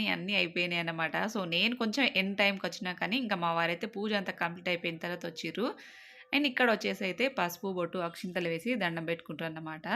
కానీ అన్నీ అయిపోయినాయి అన్నమాట. సో, నేను కొంచెం ఎండ్ టైమ్‌కొచ్చినా కానీ, ఇంకా మా వారైతే పూజ అంతా కంప్లీట్ అయిపోయిన తర్వాత వచ్చిర్రు. అండ్ ఇక్కడొచ్చేసైతే పసుపు, బొట్టు, అక్షింతలు వేసి దండం పెట్టుకుంటారన్నమాట.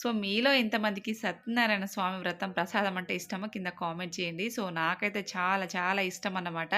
సో, మీలో ఎంతమందికి సత్యనారాయణ స్వామి వ్రతం ప్రసాదం అంటే ఇష్టమో కింద కామెంట్ చేయండి. సో, నాకైతే చాలా చాలా ఇష్టమన్నమాట.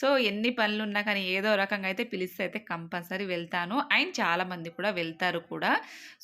సో, ఎన్ని పనులున్నా కానీ ఏదో రకంగా అయితే పిలిస్తే అయితే కంపల్సరీ వెళ్తాను. అండ్ చాలామంది కూడా వెళ్తారు కూడా.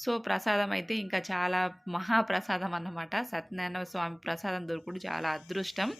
సో, ప్రసాదం అయితే ఇంకా చాలా మహాప్రసాదం అన్నమాట. సత్యనారాయణ స్వామి ప్రసాదం దొరుకుడు చాలా అదృష్టం.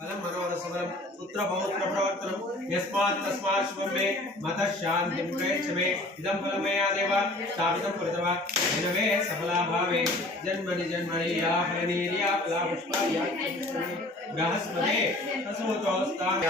फलं मनोरसवरं पुत्र पौत्र प्रवर्तनं यस्मात् तस्मात् शुभं मे मतः शान्तिं प्रयच्छ मे इदं फलं मया देव स्थापितं कृत्वा विनवे सफला भावे जन्मनि जन्मनि या फलनीर्या फला पुष्पा या बृहस्पते तसोतोस्तामि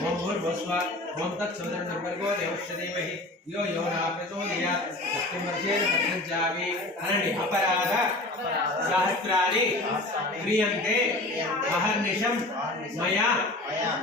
ओम भूर्भुवस्सुः ओम तत्सवितुर्वरेण्यं देवस्य धीमहि यो यो न प्रचोदयात् सत्यमर्षेण पठञ्चामि अननि अपराध सहस्राणि क्रियन्ते अहर्निशं मया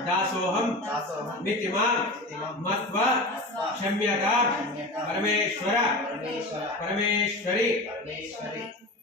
दासोहं मितिमां मत्वा क्षम्यतां परमेश्वर परमेश्वरी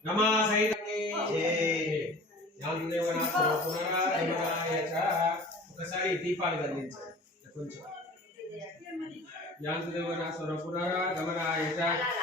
रमा सहित ఒకసారి దీపాలు గమనించండి కొంచెం యాంతదేవనాశ్వర పునరాగమనాయ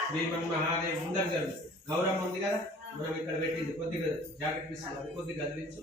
శ్రీమన్ మహాదేవ్ ముందర జరుగు గౌరవం ఉంది కదా మనం ఇక్కడ పెట్టింది కొద్దిగా జాకెట్ తీసుకున్నది కొద్దిగా కదిలించు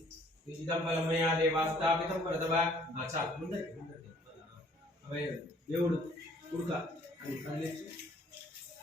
ఇదం బలమయా దేవాస్థాపితం పరదవా చాలు ముందరికి దేవుడు ఉడక అని కదిలించు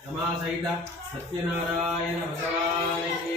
రమా సహిత సత్యనారాయణ భగవానికి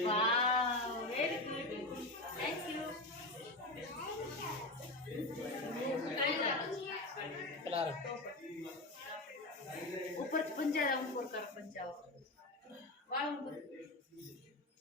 Wow, very good. Thank you. ऊपर पंजा ऊपर कर पंजा वाल ऊपर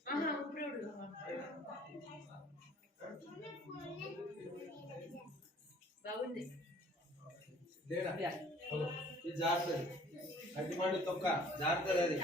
हाँ ऊपर उड़ బాగుంది లేడా ఇది జారుతుంది అట్టిమాడి తొక్క జారుతుంది అది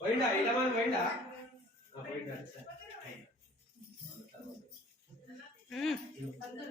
పోయిందా ఇడమని పోయిందా పోయిందా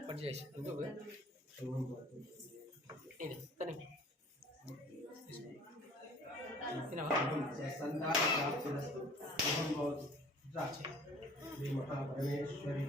పని చేసి ఇంకో ఇది తని తినవా సంతాన ప్రాప్తిరస్తు శుభం భవతు రాచి శ్రీ మహాపరమేశ్వరి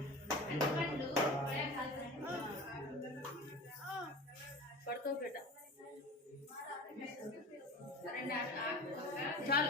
పడుకో బేట చాలు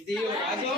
ఇది రాజు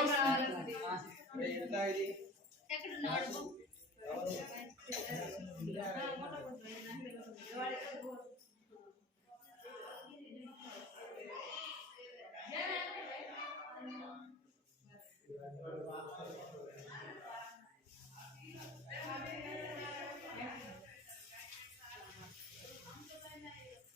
ఎట్లా ఇది ఎక్కడున్నాడు?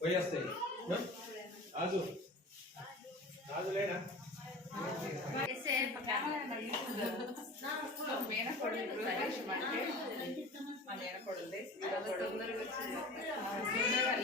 పోయి వస్తాయి రాజు రాజు లేడా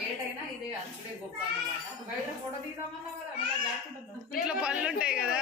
లేట్ అయినా ఇదే అంతే గొప్ప అన్నమాట. బయట ఫోటో తీద్దామన్నా కదా ఇంట్లో పనులు ఉంటాయి కదా,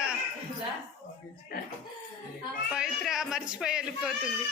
పవిత్ర మర్చిపోయి వెళ్ళిపోతుంది.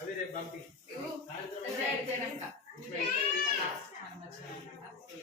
అవి రేపు పంపి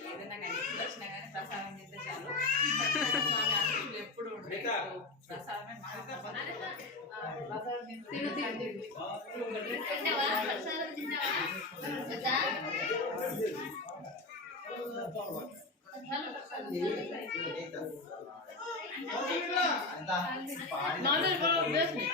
ఏదైనా కానీ ఎప్పుడు వచ్చినా కానీ ప్రసాదం తింటే చాలు. స్వామి అసలు ఎప్పుడు ప్రసాదమే ప్రసాదం తిన్నావా? ప్రసాదం తిన్నావా? కదా? నాలుగు రోజులు బేస్ని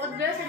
వద్దు బేస్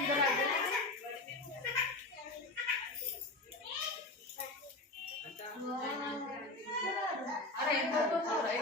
అరే ఎంత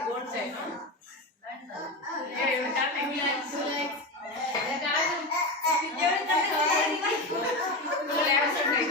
gold chain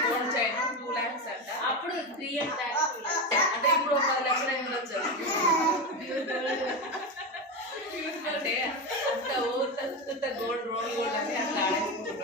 gold chain 2 lakhs అంట. అప్పుడు 3 years back అంటే ఇప్పుడు 10 లక్షలు అయి ఉండొచ్చు. అంటే అంత ఊత గోల్డ్ రోల్ గోల్డ్ అని అట్లా ఆడేసుకుంటారు.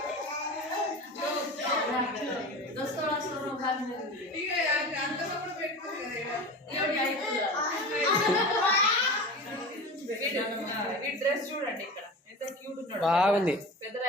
డ్రెస్ చూడండి ఇక్కడ ఎంత క్యూట్ ఉన్నాడు. బాగుంది.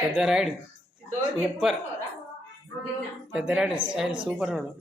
పెద్ద రైడ్ ధోతి సూపర్. ఎప్పుడు పెద్ద రైడ్ స్టైల్ సూపర్ ఉన్నాడు.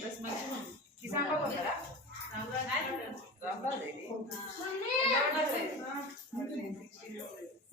డ్రెస్ మంచిగా ఉంది. కిసాన్లో కొన్నారా?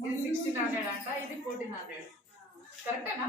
ఇది 1600 అంట, ఇది 1400. కరెక్టేనా?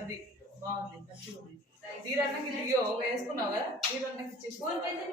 అది బాగుంది, మంచిగా ఉంది. దీరన్నకి ఇదిగో వేసుకున్నావు కదా, దీరన్నకి ఇచ్చేసి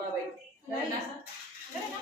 బాబాయ్. సరేనా? సరేనా?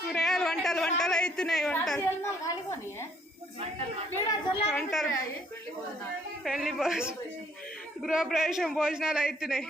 కూరగాయలు వంటలు అవుతున్నాయి. వంటలు పెళ్లి గృహప్రవేశం భోజనాలు అవుతున్నాయి.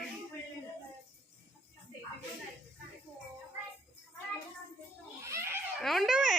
ఉండవే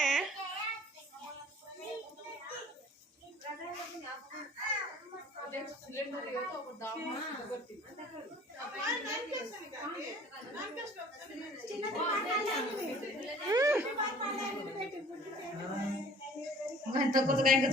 ఎంత కొత్తగా ఇంకా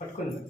పట్టుకుంది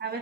అవి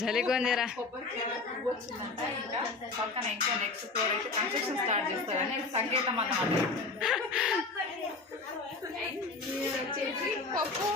జలిగొంజరా పక్కన ఇంకా నెక్స్ట్ ఫ్లోర్ అయితే కన్స్ట్రక్షన్ స్టార్ట్ చేస్తారని సంకేతం అన్నమాట. వచ్చేసి పప్పు,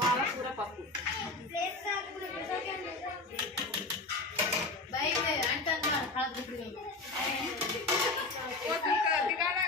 పాలకూర పప్పు,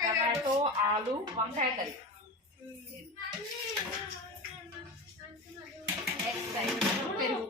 టమాటో, ఆలు, వంకాయ కర్రీ. నెక్స్ట్ టైం పెరుగు.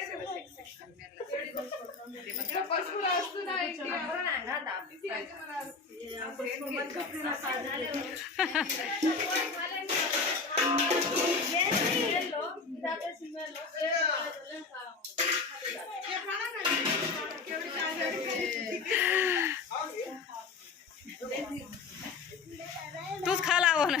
तूच खा लावो ना.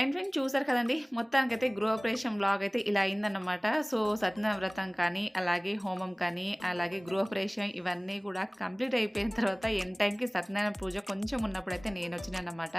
అండ్ ఫ్రెండ్ చూసారు కదండి, మొత్తానికైతే గృహప్రవేశం వ్లాగ్ అయితే ఇలా అయిందన్నమాట. సో సత్యనారాయణ వ్రతం కానీ, అలాగే హోమం కానీ, అలాగే గృహప్రవేశం ఇవన్నీ కూడా కంప్లీట్ అయిపోయిన తర్వాత ఎన్ టైంకి సత్యనారాయణ పూజ కొంచెం ఉన్నప్పుడైతే నేను వచ్చినానమాట.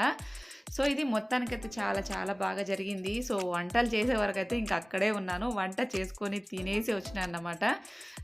సో ఇది మొత్తానికైతే చాలా చాలా బాగా జరిగింది. సో వంటలు చేసే వరకు అయితే ఇంకా అక్కడే ఉన్నాను, వంట చేసుకొని తినేసి వచ్చినాను అన్నమాట.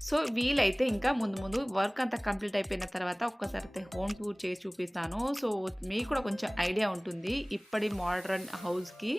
సో వీలైతే ఇంకా ముందు వర్క్ అంతా కంప్లీట్ అయిపోయిన తర్వాత ఒక్కసారి అయితే హోమ్ టూర్ చేసి చూపిస్తాను. సో మీకు కూడా కొంచెం ఐడియా ఉంటుంది ఇప్పటి మోడర్న్ హౌస్కి.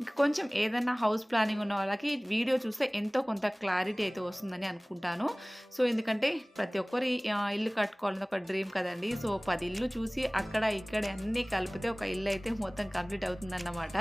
ఇంకా కొంచెం ఏదైనా హౌస్ ప్లానింగ్ ఉన్న వాళ్ళకి వీడియో చూస్తే ఎంతో కొంత క్లారిటీ అయితే వస్తుందని అనుకుంటాను. సో ఎందుకంటే ప్రతి ఒక్కరి ఇల్లు కట్టుకోవాలని ఒక డ్రీమ్ కదండి. సో 10 ఇల్లు చూసి అక్కడ ఇక్కడ అన్నీ కలిపితే ఒక ఇల్లు అయితే మొత్తం కంప్లీట్ అవుతుందన్నమాట.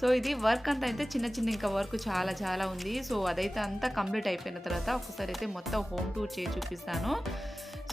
సో ఇది వర్క్ అంతా అయితే చిన్న ఇంకా వర్క్ చాలా చాలా ఉంది. సో అదైతే అంతా కంప్లీట్ అయిపోయిన తర్వాత ఒకసారి అయితే మొత్తం హోమ్ టూర్ చేసి చూపిస్తాను.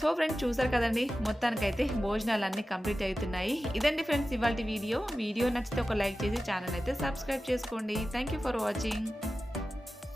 సో ఫ్రెండ్స్ చూసారు కదండి, మొత్తానికైతే భోజనాలు అన్నీ కంప్లీట్ అవుతున్నాయి. ఇదండి ఫ్రెండ్స్ ఇవాళ వీడియో నచ్చితే ఒక లైక్ చేసి ఛానల్ అయితే సబ్స్క్రైబ్ చేసుకోండి. Thank you for watching.